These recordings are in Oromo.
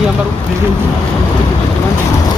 yang baru bikin.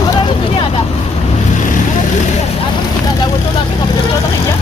Orang di sini ada. Ada sudah ada waktu tapi kamu betul tak ya?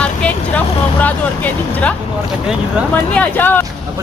Arken jira kono murado arken jira. Kuno harga dia juga. Mani aja. Apa?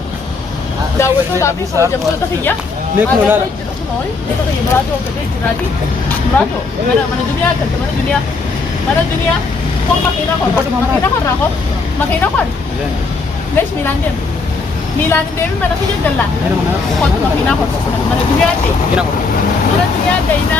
Dah waktu tapi kalau jam betul tak ya? Nek kono lar. Itu kayak murado gede jira di. Murado. Mana dunia kan? Mana dunia? Mana dunia? Kok makina kok? Makina kok rako? Makina kok? ليش ميلان ديم؟ ميلان ديم ما نفيج الدلة. خد مكينة خد. من الدنيا دي. Kira ko. من الدنيا دينا.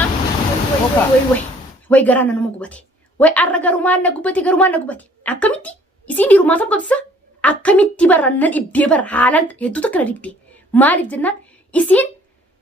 Way garaana nama gubate. Way arra garumaan na gubate garumaan na gubate. Akkamitti isiin dhiirumaa tokko qabsa. Akkamitti barannan ibbee bara haalaan hedduu takka na dibde. Maaliif jennaan isiin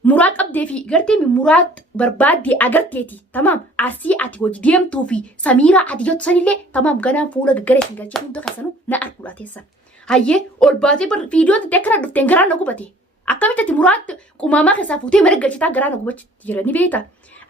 muraa qabdee fi gartee muraa barbaaddee agarteeti. Tamaam asii ati hojii deemtuu fi samiiraa ati jettu sanillee tamaam ganaan fuula gaggara isin galchee hunda keessanuu na arguudha teessan. Hayyee ol baatee viidiyoo xiqqee akkana dhufteen garaan na gubate. Akkamitti ati muraatti qumaamaa keessaa fuutee mana galchitaa garaan na gubachuu jirani beekta.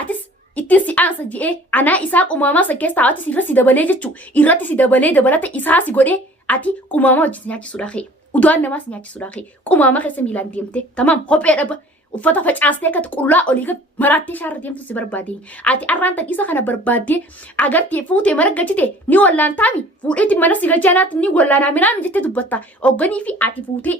Atis ittiin si aansa je'ee anaa isaa qumaamaa san keessaa atis irratti si dabalee jechuu irratti si dabalee dabalata isaa si godhee ati qumaamaa wajjin si nyaachisuudhaa ka'e. Udaan namaa si nyaachisuudhaa ka'e. Qumaamaa keessa miilaan deemte tamaam kophee dhaba. Uffata facaastee akka qullaa olii marattee shaarra deemtu si barbaadeen. Ati arraan tan isa kana barbaaddee agartee fuutee mana galchite ni wallaan taami. Fuudheeti mana si galchaanaatti ni wallaanaa minaan jettee dubbatta. Ogganii fi ati fuutee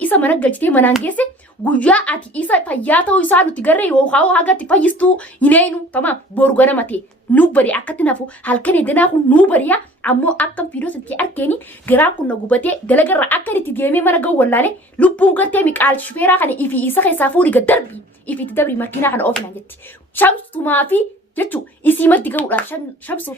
isa mana galchitee manaan geesse guyyaa ati isa fayyaa ta'uu isaa nuti garree yookaan hagatti fayyistuu hin eeynu tamaam boru ganama ta'e. Nu bari akkatti nafu halkan edanaa kun nu bariyaa ammoo akkam fiidoo sitti arkeeni garaan kun na gubatee dalagarra akka itti deemee mana ga'u wallaalee lubbuun gartee miqaal shifeeraa kana ifi isa keessaa fuudhi gad darbi ifitti dabri makiinaa kana oofinaan jetti shamsumaa fi jechuu isii maddi ga'uudhaaf shamsu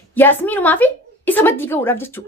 yaasmiinumaa fi isa maddi ga'uudhaaf jechuu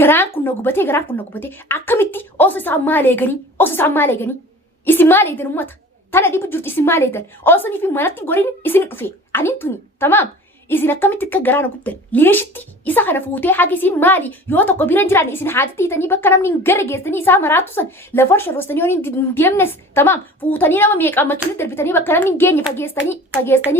garaan kun na gubatee akkamitti osoo isaan maal eeganii isin maal eegan ummata tana dhibu jirtu isin maal eegan osoo fi manatti godhin isin dhufe aniin tuni tamaam. Isin akkamitti akka garaana gubdan leeshitti isa kana fuutee haga isin maali yoo tokko bira jiraan isin haadatti hitanii bakka namni hin gara geessanii isaa maraatu san lafa sharroostanii yoo hin deemnes tamaam fuutanii nama meeqaa makiinatti darbitanii bakka namni hin geenye fageessanii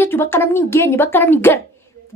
jechuun bakka namni hin geenye bakka namni hin gara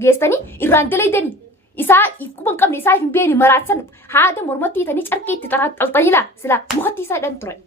geessanii irraan dalaydanii isaa quba hin qabne isaa hin beeni maraatsan haada mormatti hitanii carqee itti xalxalanii sila mukatti isaa hidhan turan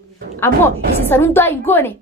ammoo isin san hundaa hin goone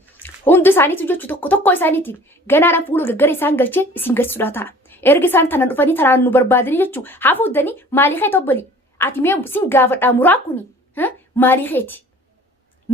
hundi isaaniitu jechuu tokko isaaniitiin ganaadhaan fuula gaggara isaan galchee isin galchisuudhaa ta'a. Erga isaan tana dhufanii tanaan nu barbaadanii jechuu hafuudanii maalii keeti obbali ati mee sin gaafadhaa muraa kuni maalii keeti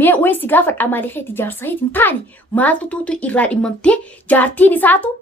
mee wayi si gaafadhaa maalii keeti jaarsa keeti hin taane maaltu tuutu irraa dhimmamtee jaartiin isaatu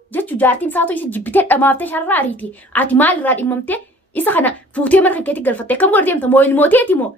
isa jibbitee dhamaaftee sharraa ariite ati maal irraa dhimmamtee isa kana fuutee mana keetti galfattee akkam godha deemta moo ilmooteeti moo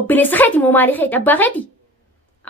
obboleessa keeti moo maalii keeti abbaa keeti.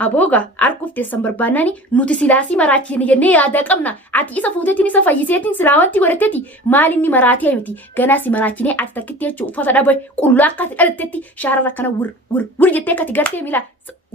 Abooga arguuf teessan barbaannani nuti silaasii maraachine jennee yaada qabna ati isa fuuteetiin isa fayyiseetiin silaa wanti godhateeti maal inni maraatee miti ganaa si maraachine ati takkitti jechuu uffata dhabe qullaa akka ati dhalatteetti shaarara akkana wir jettee akkati gartee miila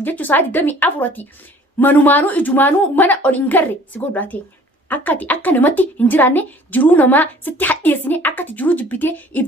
jechuu sa'a 24 manumaanuu ijumaanuu mana ol hin garre si godhaatee akka namatti hin jiraanne jiruu namaa sitti hadheessine akkati jiruu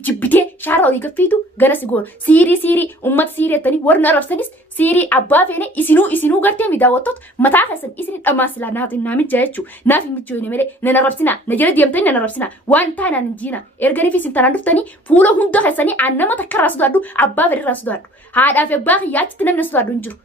jibbitee shaara olii gaffiitu gana si goon siirii ummata siirii ettanii warra arabsanis siirii abbaa feene isinuu gartee midaawwattoota mataa keessan isin dhammaa silaa naamicha jechuu naaf hin mijoone malee nan arabsinaa na jala deemtanii nan arabsinaa waan taanaan hin jiina erganii fi isin tanaan dhuftanii fuula hunda keessanii aan nama takka irraa sodaadhu abbaa fedhe irraa sodaadhu haadhaa fi abbaa kiyyaatti namni sodaadhu hin jiru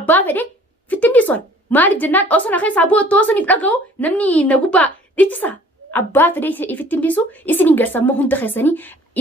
abbaa fedhe fittinni son maaliif jennaan osoo na keessaa boottoo osoo niif dhaga'u namni na gubbaa dhichisa abbaa fedhe ifittiin dhiisu isin hin garsammoo hunda keessanii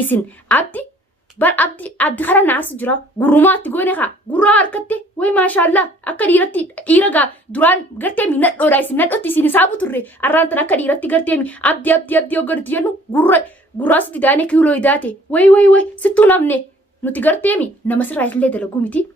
isin abdi kana naasu jira gurrumaatti goone haa gurraa harkatte way maashaallah akka dhiira gaa duraan gartee mi nadhoodha isin nadhotti isin isaa buturre arraan tan akka dhiiratti gartee mi abdi hogganutti jennu gurraa sitti daanee kiiloo idaate way sittuu namne nuti gartee mi nama sirraa illee dalaguu miti.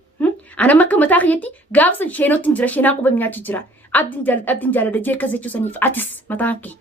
Ana makka mataa kiyyaatti gaafsan sheenootti hin jira sheenaan quba nyaachu jira abdiin jaalladha jee akkas jechuu saniif atis mataa kee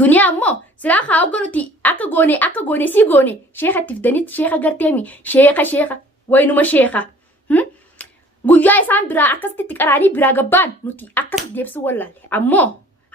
duniyaa ammoo silaa haa hogganuti akka goone sii goone sheekatti fidanitti sheeka garteemi sheeka waynuma sheeka guyyaa isaan biraa akkasitti qaraanii biraa gabbaan nuti akkasitti deebisuu wallaalle ammoo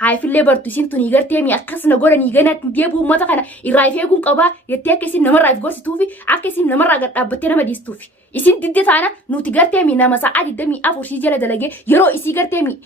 haifillee bartu isin tuni garteemi akkasina godhanii ganatti deebuu uummata kana irraa ifeeguun qabaa jettee akka isin namarraa if gorsituufi akka isin namarraa gad dhaabbattee nama dhiistuufi isin didde taana nuti garteemi nama sa'a 24 sii jala dalagee yeroo isii garteemi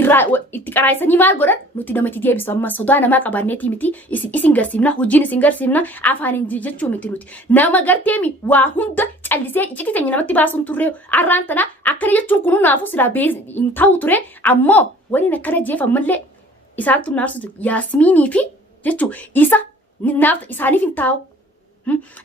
irraa itti qaraayisanii maal godhan nuti namatti deebisu amma sodaa namaa qabaanneeti miti isin garsiifna hojiin isin garsiifna afaan hin jechuu miti nuti nama garteemi waa hunda callisee iccitii teenya namatti baasuun turre arraan tana akkana jechuun kun naafu silaa hin ta'u ture ammoo wani akkana jeefammallee isaantu naarsutu Yaasmiinii fi jechuu isa naaf isaaniif hin taa'u.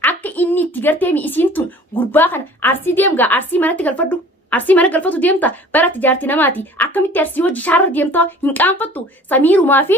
Akka inni itti gartee mi isiin tun gurbaa kana arsii deemgaa arsii manatti galfadhu. Arsii mana galfatu deemta baratti jaarti namaati akkamitti arsii hojii shaarra deemta hin qaanfattu Samiirumaa fi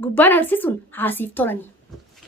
gurbaan arsii sun haasiif tolanii.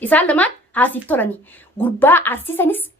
Isaan lamaan haasiif tolanii. Gurbaa arsiisanis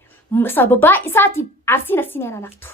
sababaa isaatiif arsiin naan haftu.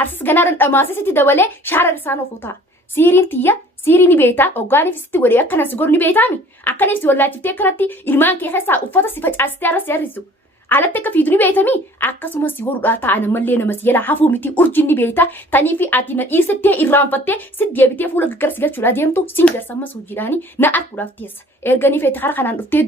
Arsiis ganaadhaan dhamaasisitti dabalee shaara isaan ofuu ta'a. Siiriin tiyya siiriin ni beektaa hoggaaniif sitti godhee akkanas godhu ni beektaami. Akkanis wallaachiftee akkanatti ilmaan kee keessaa uffata si facaasitee arra si harrisu. Alatti akka fiidu ni beektamii akkasumas si godhudhaa ta'an ammallee namas yala hafuu miti urjiin ni beektaa tanii fi ati na dhiisettee irraanfattee si deebitee fuula gaggarsi galchuudhaa deemtu siin garsammas hojiidhaanii na arkuudhaaf teessa. Erganii feete hara kanaan dhuftee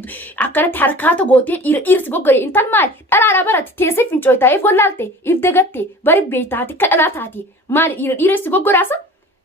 akkanatti harkaata gootee dhiirsi goggoree intal maali dhalaadhaa baratti teessee fincooytaa if wallaalte if dagatte bari beektaati akka dhalaa taate maali dhiirsi goggoraasa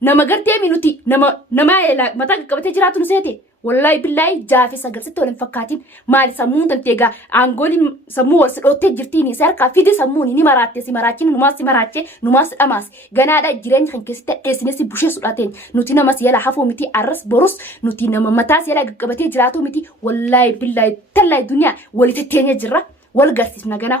nama gartee minuti nama mataa qaqqabatee jiraatu nu seete. Wallahi billahi jaafi sagalsitti waliin fakkaatiin maali sammuun tanteegaa aangooliin sammuu wal sidhoottee jirtiin sarkaa fidi sammuun ni maraatte si maraachiin numaas si maraachee numaas dhamaas ganaadha jireenya kan keessatti dheessine si bushee sudhateen nuti namas yala hafuu miti arras borus nuti nama mataas yala qaqqabatee jiraatu miti wallahi billahi tallahi duniyaa walitti teenya jirra wal garsiisna ganaa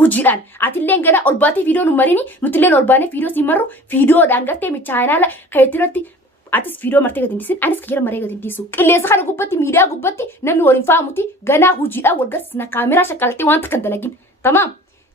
hojiidhaan atilleen ganaa ol baatee viidiyoo nu marini nutilleen ol baanee viidiyoo si marru viidiyoodhaan gartee mi chaanaala kayetirratti atis video martee gadi ndisin anis kajira maree gadi ndisu qilleessa kana gubbatti miidiyaa gubbatti namni waliin faamuti ganaa hojiidhaan wal garsiisna kaameraa shakkaltee waan takkan dalagin tamam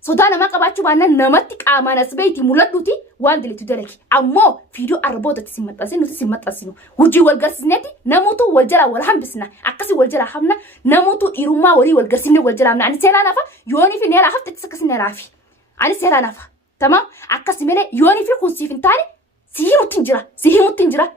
sodaa namaa qabaachuu baannaan namatti qaamaan as beeyti mul'adhuuti waan dilitu dalagi ammoo video arbootatti si maxxansinu nuti si maxxansinu hojii wal garsiisneeti namuutu wal jala wal hambisna akkasi wal jala hamna namuutu dhiirummaa walii wal garsiisne wal jala hamna ani seelaa nafa yoonii fi neeraa hafte akkasi neeraa fi ani seelaa nafa tamam akkasi malee yoonii fi kun siif hin taane si himuttiin jira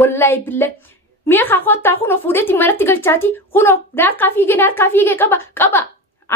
wallahi billahi miya khakhotta khuno fuudeti maratti galchaati khuno darka fiige qaba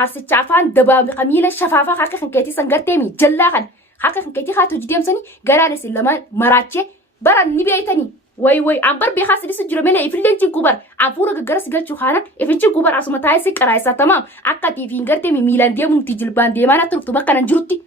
arsicha afaan dabaami qamiila shafaafa akka kan keeti sangarteemi jallaa kan akka kan keeti haatu jideemsani garaanes lama maraache baran ni beeytani way ambar be khas disu jiro mele ifilleen cin kubar afuura gaggara sigalchu khana ifincin kubar asuma taayisi qaraaysa tamam akka tiifi garteemi miilan deemumti jilbaan deemana turtu bakka nan jirutti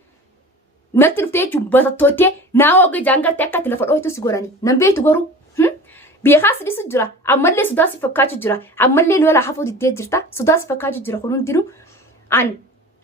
natti dhuftee jubbattootee naawoo gajaangatte akka tilafa dhooytu si gorani nan beeytu goru بيخاس دي سجرة عملي سداسي فكاچ جرا عملي نولا حفو دي جرتا سداسي فكاچ جرا خنون دينو عن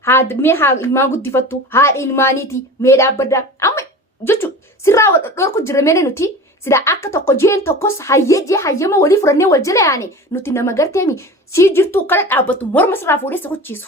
هاد مي ها ما قد فتو ها المانيتي ميدا بدا اما جوچو سرا دوركو جرا مينوتي سدا اكا توكو جين توكوس هيجي هيما ولي فرني والجلا يعني نوتي نما غرتيمي سي جرتو قلت ابتو مور مسرا فودي سكو تشيسو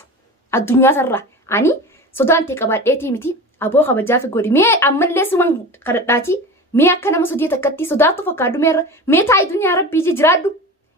الدنيا سرا اني سودان تيكبا ديتي ميتي ابو خبجا في غودي مي عملي سمن قرداتي مي أكنا مسودية تكتي صداتو فكادو مير مي تاي دنيا ربي جرادو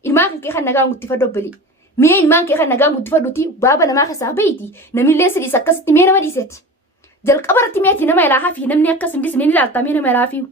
إلمان كي خان نجام متفادو بلي مي إلمان كي خان نجام متفادو تي بابا نما خسابيتي نمي ليس لي سكست مينا ما ديساتي جل قبرتي ميتي نما يلاها في نمني أكسم ديس مني لالتا مينا ما يلاها فيه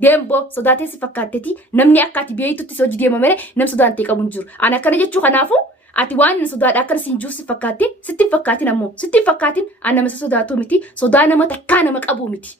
ديمبو صداتي سفكاتتي نمني أكاتي بيتو تسوجي ديما مري نم صدان تيكا بنجور أنا كنا جتشو خنافو ati waan sodaa akka sinjuu si fakkaate sitti fakkaatin ammoo sitti fakkaatin ana masa sodaatu miti sodaa nama takkaa nama qabu miti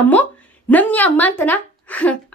ammoo namni ammaan tana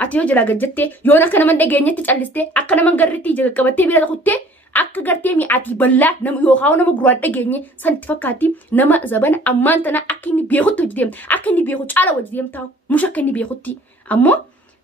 ati yoo jira gajjatte yoon akka naman dhageenyetti calliste akka naman garritti jaga qabattee bira kuttee akka gartee mi ati ballaa nama yoo haa nama guraan dhageenye santi fakkaati nama zabana ammaan tana akka inni beekutti hojjetem akka inni beeku caala hojjetem taa'u mush akka inni beekutti ammoo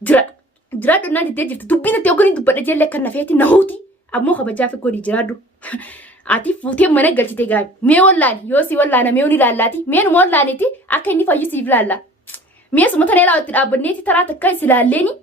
jira dhonnaan diddee jirti dubbiin itti oganii dubbadha jeellee kan nafeeti nahuuti ammoo kabajaa fi godhi jiraadhu ati fuutee mana galchite gaabi mee wallaani yoo si wallaana mee uni laallaati mee numa wallaaniiti akka inni fayyisiif laalla mee suma tanee laawatti dhaabbanneeti taraa takka silaalleeni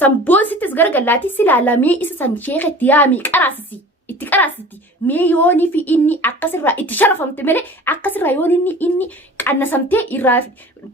samboon sittis gargallaati silaalla mee isa san sheekatti yaami qaraasisi itti qaraasiti mee yoonii fi inni akkasirraa itti sharafamte malee akkasirraa yoon inni qannasamtee irraa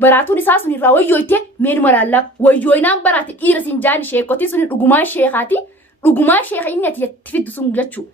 baraatuun isaa sun irraa wayyooyte mee numa laalla wayyooyinaan baraate dhiira sin jaani sheekotiin sun dhugumaan sheekaati dhugumaan sheeka inni ati itti fiddu sun jechuu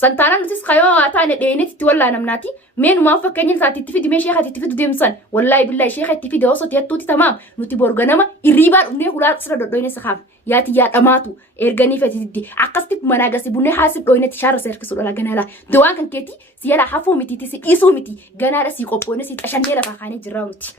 santaanaan nutis qayoo waataan dheenetti itti wallaa namnaati meenumaa fakkeenyi isaati itti fidi mee sheeka itti fidu deemsan wallahi billahi sheeka itti fidi osoo tiyattuuti tamaam nuti borganama irriibaa dhumnee hulaa sira dhodhoyne sakaam yaati yaa dhamaatu erganii fetiddi akkasti manaa gasi bunnee haasib dhoynetti shaara seerkisu dhola ganaala dawaan kan keeti si yala hafuu miti si dhiisuu miti ganaadha si qophoone si xashannee lafa kaanee jirraa nuti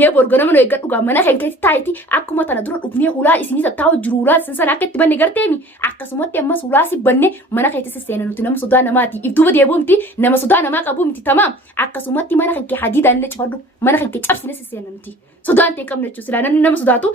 mee borgana mana eeggadhu gaa mana kan keessatti taa'iti akkuma tana dura dhufnee hulaa isinii taa'u jiru hulaa isin sana akka itti banne garteemi akkasumatti ammas hulaa si banne mana keessatti seena nuti nama sodaa namaati ibduba deebuumti nama sodaa namaa qabu miti tamaam akkasumatti mana kan kee hadiidaan illee cufadhu mana kan kee cabsine seena nuti sodaan ta'e qabna jechuudha silaa namni nama sodaatu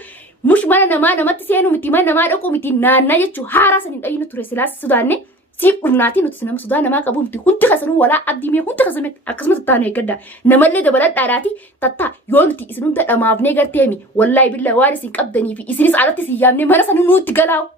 mush mana namaa namatti seenu miti mana namaa dhaqu miti naannaa jechuu haaraa saniin dhayyinu ture silaas sodaanne siif dhumnaati nuti nama sodaa namaa qabu miti hundi kasanuu walaa abdii mee hundi kasanuu akkasuma taane eeggadda namallee dabaladhaadhaati tattaa yoo nuti isin hunda dhamaafnee garteemi wallaahi billaa waan isin qabdanii fi isinis alatti isin yaamnee mana sanuu nuutti galaawu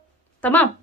tamaam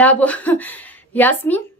yaabo yaasmiin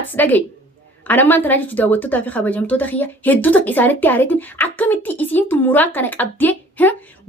atis dhagayi anammaan tanaa jechuudha daawwattootaa fi kabajamtoota kiyya hedduu takka isaanitti haareetiin akkamitti isiin tumuraan kana qabdee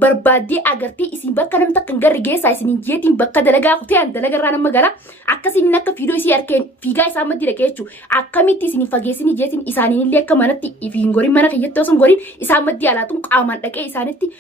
barbaaddee agartee isiin bakka namni takka hin garri geessaa isiniin jeetiin bakka dalagaa kuteen dalagarraa nama gara akkasiin akka fiidoo isii harkeen fiigaa isaa maddii dhaqee jechuudha akkamitti isiniin fageessanii jeetiin isaaniinillee akka manatti ifiin goriin mana kiyyatti osoo goriin isaan maddii alaatuun qaamaan dhaqee isaanitti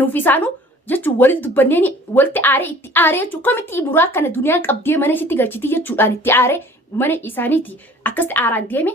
nuuf isaanuu jechuun walitti dubbanneen walitti aaree itti aaree jechuun kamitti muraa kana duniyaan qabdee mana isitti galchitii jechuudhaan itti aaree mana isaaniiti akkasitti aaraan deeme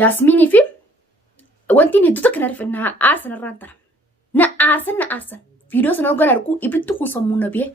Yaasmiinii fi wanti inni duuta kana rifannaa aarsan irraan tara na aarsan fiidoo sana organ argu ibiddu kun sammuu na bee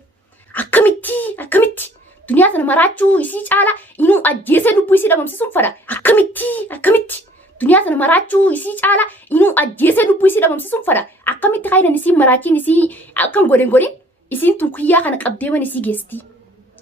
akkamitti duniyaa sana maraachuu isii caala inuu ajjeesee lubbuu isii dhabamsiisuun fadha akkamitti duniyaa sana maraachuu isii caala inuu ajjeesee lubbuu isii dhabamsiisuun fadha akkamitti kaayinan isii maraachiin isii akkam godhin isiin tun kiyyaa kana qabdeeman isii geestii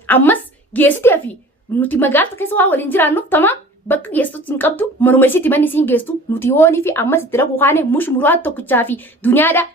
ammas geessitee fi nuti magaalaa keessa waa waliin jiraannuuf tamaa bakka geessutti hin qabdu manuma isitti manni isiin geessu nuti hoonii fi ammas itti dhaquu kaane mush muraa tokkichaa fi duniyaadha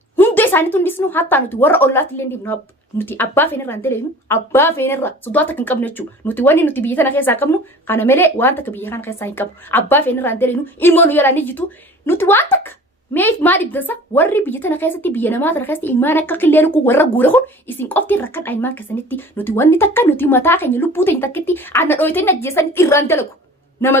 hunda isaanii tundisnu hattaa nuti warra ollaatti illee deemnu nuti abbaa feenirraan teleenu abbaa feenirra sodaata kan qabnu jechuudha nuti wanni nuti biyya tana keessaa qabnu kana malee waan takka biyya kana keessaa hin qabnu abbaa feenirraan teleenu ilmoo nu yaalanii jitu nuti waan takka meef maaliif dansa warri biyya tana keessatti biyya namaa tana keessatti ilmaan akka killee lukkuu warra guura kun isin qofti rakkadha ilmaan keessanitti nuti wanni takka nuti mataa keenya lubbuu teenya takkitti anna dhooyteen ajjeessan irraan dalagu nama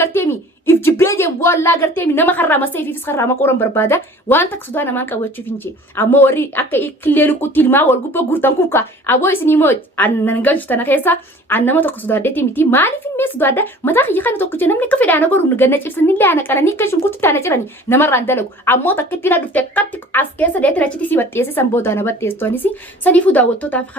garteemi if jibbee deemu wallaa garteemi nama karraa masee ifis karraa maqoran barbaada waan takka sodaa namaan qabachuuf hin jee ammoo warri akka killee lukkuutti ilmaa wal gubbaa guurtan kun kaa aboo isinii moo annan galchu tana keessa an nama tokko sodaadheeti miti maaliif hin mee sodaadha mataa kiyya kana tokko namni akka fedhaana godhu ganna cibsanillee ana qalanii akka shunkurti taana jirani namarraan dalagu ammoo takkitti na dhufte akkatti as keessa deetin achitti si baxxeesse san booda na baxxeessitoanis saniifuu daawwattootaa fi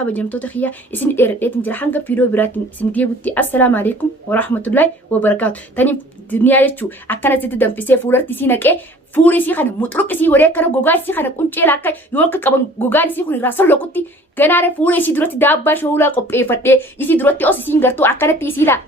kabajamtoota kiyya isin dheeradheetin jira hanga fiidoo biraatiin isin deebutti assalaamu alaikum warahmatullaahi wabarakaatu taniif duniyaa jechuun akkana sitti danfisee fuularti isii naqee fuuli isii kana muxuruq isii godhee akkana gogaa isii kana qunceela akka yoo akka qaban gogaan isii kun irraa solloqutti ganaare fuula isii duratti daabbaa shoolaa qopheeffadhee isii duratti os isiin gartuu akkanatti isii laa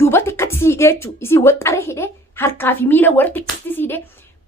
duubatti akkatti isii hidhee jechuun isii waxxaree hidhee harkaa fi miila warratti akkatti isii hidhee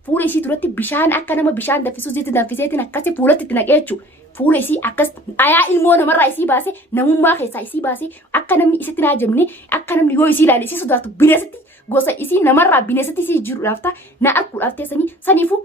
fuula isii duratti bishaan akka nama bishaan danfisuu sitti danfiseetiin akkasi fuulatti itti naqee jechuun fuula isii akkas ayaa ilmoo namarraa isii baasee namummaa keessaa isii baasee akka namni isitti naa jemne akka namni yoo isii ilaale isii sodaatu bineensatti gosa isii namarraa bineensatti isii jiruudhaaf ta'a na arguudhaaf teessanii saniifuu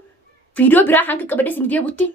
fiidoo biraa hanga qabadee isin deebutti